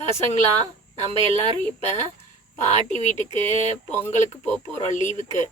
பசங்களா, நம்ம எல்லாரும் இப்போ பாட்டி வீட்டுக்கு பொங்கலுக்கு போக போகிறோம் லீவுக்கு.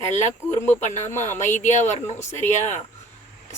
எல்லாம் குறும்பு பண்ணாமல் அமைதியாக வரணும், சரியா?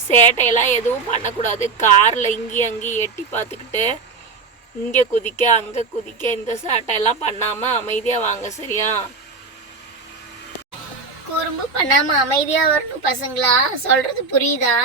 சேட்டையெல்லாம் எதுவும் பண்ணக்கூடாது. காரில் இங்கேயும் அங்கேயும் எட்டி பார்த்துக்கிட்டு இங்கே குதிக்க அங்கே குதிக்க இந்த சேட்டையெல்லாம் பண்ணாமல் அமைதியாக வாங்க, சரியா? குறும்பு பண்ணாமல் அமைதியாக வரணும் பசங்களா. சொல்கிறது புரியுதா?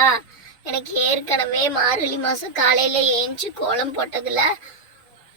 எனக்கு ஏற்கனவே மார்கழி மாதம் காலையில் ஏஞ்சி கோலம் போட்டதில்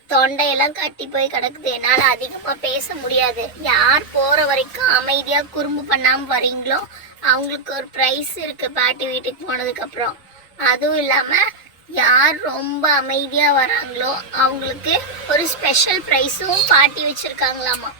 தொண்டையெல்லாம் கட்டி போய் கிடக்குது. என்னால் அதிகமாக பேச முடியாது. யார் போகிற வரைக்கும் அமைதியாக குறும்பு பண்ணாமல் வரீங்களோ அவங்களுக்கு ஒரு ப்ரைஸ் இருக்குது பாட்டி வீட்டுக்கு போனதுக்கப்புறம். அதுவும் இல்லாமல் யார் ரொம்ப அமைதியாக வராங்களோ அவங்களுக்கு ஒரு ஸ்பெஷல் ப்ரைஸும் பாட்டி வச்சுருக்காங்களாமா.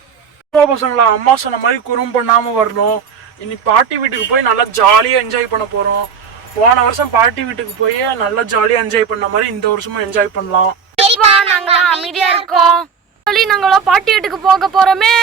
பசங்களா, அம்மா சொன்ன மாதிரி குறும்பு பண்ணாமல் வரணும். இன்னைக்கு பாட்டி வீட்டுக்கு போய் நல்லா ஜாலியாக என்ஜாய் பண்ண போகிறோம். போன வருஷம் பாட்டி வீட்டுக்கு போய் நல்லா ஜாலியாக என்ஜாய் பண்ண மாதிரி இந்த வருஷமும் என்ஜாய் பண்ணலாம். நாங்களாம் அமைதியா இருக்கோம். நாங்களாம் பாட்டி வீட்டுக்கு போக போறோமே,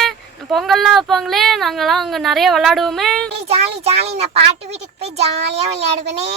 பொங்கல்லாம் வைப்பாங்களே, நாங்களாம் அங்க நிறைய விளையாடுவோமே. ஜாலி ஜாலி, நான் பாட்டி வீட்டுக்கு போய் ஜாலியா விளையாடுவேனே.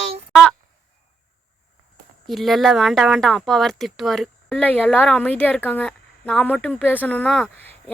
இல்ல இல்ல, வேண்டாம் வேண்டாம், அப்பா வர திட்டுவாரு. இல்ல, எல்லாரும் அமைதியா இருக்காங்க, நான் மட்டும் பேசணும்னா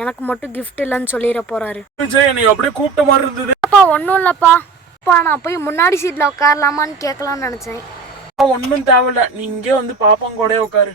எனக்கு மட்டும் கிஃப்ட் இல்லைன்னு சொல்லிட போறாரு. விஜய், நீ அப்படியே கூப்பிட்ட மாதிரி இருந்தது. அப்பா ஒன்றும் இல்லப்பா. அப்பா, நான் போய் முன்னாடி சீட்ல உட்காரலாமான்னு கேட்கலான்னு நினைச்சேன். ஒன்றும் தேவையில்ல, நீ இங்கே வந்து பாப்பாங்க கூட உட்காரு.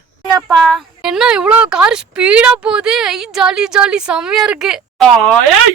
என்ன இவ்வளோ கார் ஸ்பீடா போகுது? ஜாலி ஜாலி, செம்மையா இருக்கு.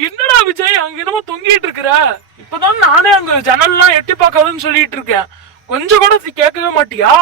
என்னடா விஜய், அங்க என்னமோ தொங்கிட்டு இருக்கிற? இப்பதான் நானே அங்க ஜன்னல்லாம் எட்டி பார்க்காதுன்னு சொல்லிட்டு இருக்கேன். கொஞ்சம் கூட கேட்கவே மாட்டியா?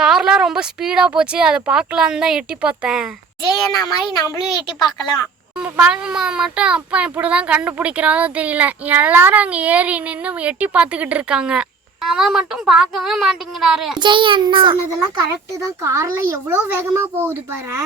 கார்லாம் ரொம்ப ஸ்பீடா போச்சு, அதை பார்க்கலான்னு தான் எட்டி பார்த்தேன். ஜெயண்ணா மாதிரி நம்மளும் எட்டி பார்க்கலாம். நம்ம பார்க்குமா மட்டும் அப்பா இப்படிதான் கண்டுபிடிக்கிறாரோ தெரியல. எல்லாரும் அங்க ஏறி நின்று எட்டி பார்த்துக்கிட்டு இருக்காங்க. அவன் மட்டும் பார்க்கவே மாட்டேங்கிறாரு. ஜெய் அண்ணா சொன்னதெல்லாம் கரெக்டு தான். கார்ல எவ்வளவு வேகமா போகுது பாரு.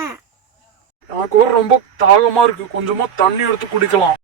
எனக்கு ரொம்ப தாகமா இருக்கு, கொஞ்சமா தண்ணி எடுத்து குடிக்கலாம்.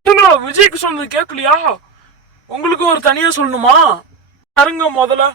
விஜய்க்கு சொன்னது கேட்கலையா? உங்களுக்கு ஒரு தனியா சொல்லணுமா? அருங்க முதல்ல.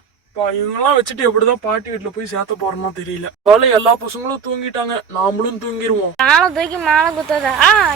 இவங்கெல்லாம் வச்சுட்டு எப்படிதான் பாட்டி வீட்டுல போய் சேர்த்த போறோம்னா தெரியல. காலை எல்லா பசங்களும் தூங்கிட்டாங்க, நாமளும் தூங்கிடுவோம். மேல தூக்கி மேல குத்தாத,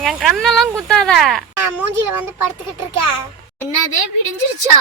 என் கண்ணெல்லாம் குத்தாத. மூஞ்சில வந்து படுத்துக்கிட்டு இருக்கேன். என்னது, விடிஞ்சிருச்சா?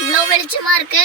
இவ்வளவு வெளிச்சமா இருக்கு.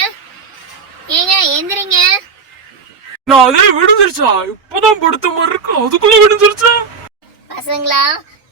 ஏங்க எந்திரிங்க. நான் அதே விடிஞ்சிருச்சா? இப்பதான் படுத்த மாதிரி இருக்கு, அதுக்குள்ள விடிஞ்சிருச்சா? பசங்களா,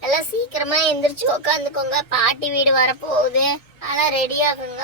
எல்லாம் சீக்கிரமா எந்திரிச்சு உட்காந்துக்கோங்க. பாட்டி வீடு வரப்போகுது, ஆனா ரெடி ஆகுங்க.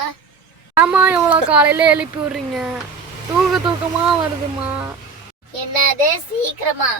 ஆமா, எவ்வளவு காலையில எழுப்பி விடுறீங்க, தூக்கமா வருதுமா. என்னது சீக்கிரமா?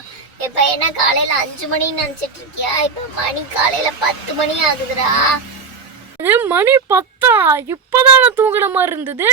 இப்ப என்ன காலையில 5 மணின்னு நினைச்சிட்டு இருக்கியா? இப்ப மணி காலையில 10 மணி ஆகுதுடா. மணி 10? இப்பதான் நான் தூங்குற மாதிரி இருந்தது.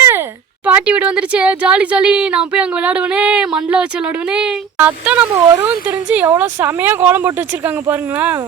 பாட்டி வீடு வந்துருச்சு, ஜாலி ஜாலி. நான் போய் அங்க விளையாடுவேனே, மண்ணில் வச்சு விளையாடுவேனே. அத்தை நம்ம வரும்னு தெரிஞ்சு எவ்வளவு செமையா கோலம் போட்டு வச்சிருக்காங்க பாருங்களேன்.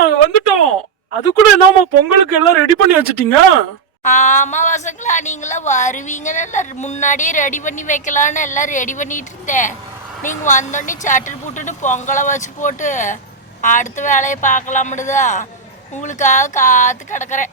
நாங்க வந்துட்டோம். அது கூட என்னமா பொங்கலுக்கு எல்லாம் ரெடி பண்ணி வச்சிட்டீங்க? ஆமா பசங்களா, நீங்களாம் வருவீங்கன்னு முன்னாடியே ரெடி பண்ணி வைக்கலான்னு எல்லாம் ரெடி பண்ணிட்டு இருந்தேன். நீங்க வந்தோடனே சட்டில் போட்டுட்டு பொங்கலை வச்சு போட்டு அடுத்த வேலையை பார்க்கலாம்னுதா உங்களுக்காக காத்து கிடக்குறேன்.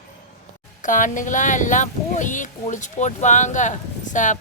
கண்ணுக்கெல்லாம் எல்லாம் போய் குளிச்சு போட்டு வாங்க,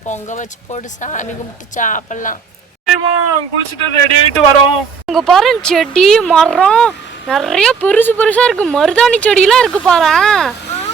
பொங்க வச்சு போட்டு சாமி கும்பிட்டு சாப்பிடலாம். குளிச்சுட்டு ரெடி ஆயிட்டு வரோம். அங்க பாரு, செடி மரம் நிறைய பெருசு பெருசா இருக்கு. மருதாணி செடியெல்லாம் இருக்கு பாரு.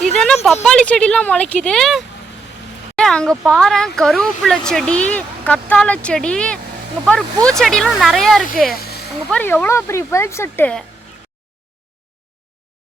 இது என்ன பப்பாளி செடியெல்லாம் முளைக்குது. அங்க பாரு, கருவேப்பிலை செடி, கத்தாழை செடி, அங்க பாரு பூச்செடியெல்லாம் நிறைய இருக்கு. அங்க பாரு எவ்வளவு பெரிய பைப் செட்டு.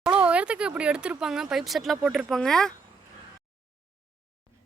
எவ்வளோ உயரத்துக்கு இப்படி எடுத்திருப்பாங்க, பைப் செட்லாம் போட்டிருப்பாங்க.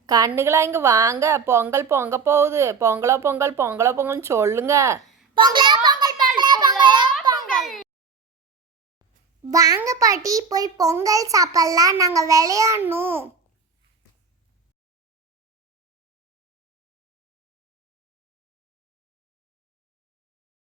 கண்ணுகளா இங்க வாங்க, பொங்கல் பொங்க போகுது. பொங்கலோ பொங்கல் பொங்கலோ பொங்கல்னு சொல்லுங்க. வாங்க பாட்டி, போய் பொங்கல் சாப்பிடலாம், நாங்க விளையாடணும்.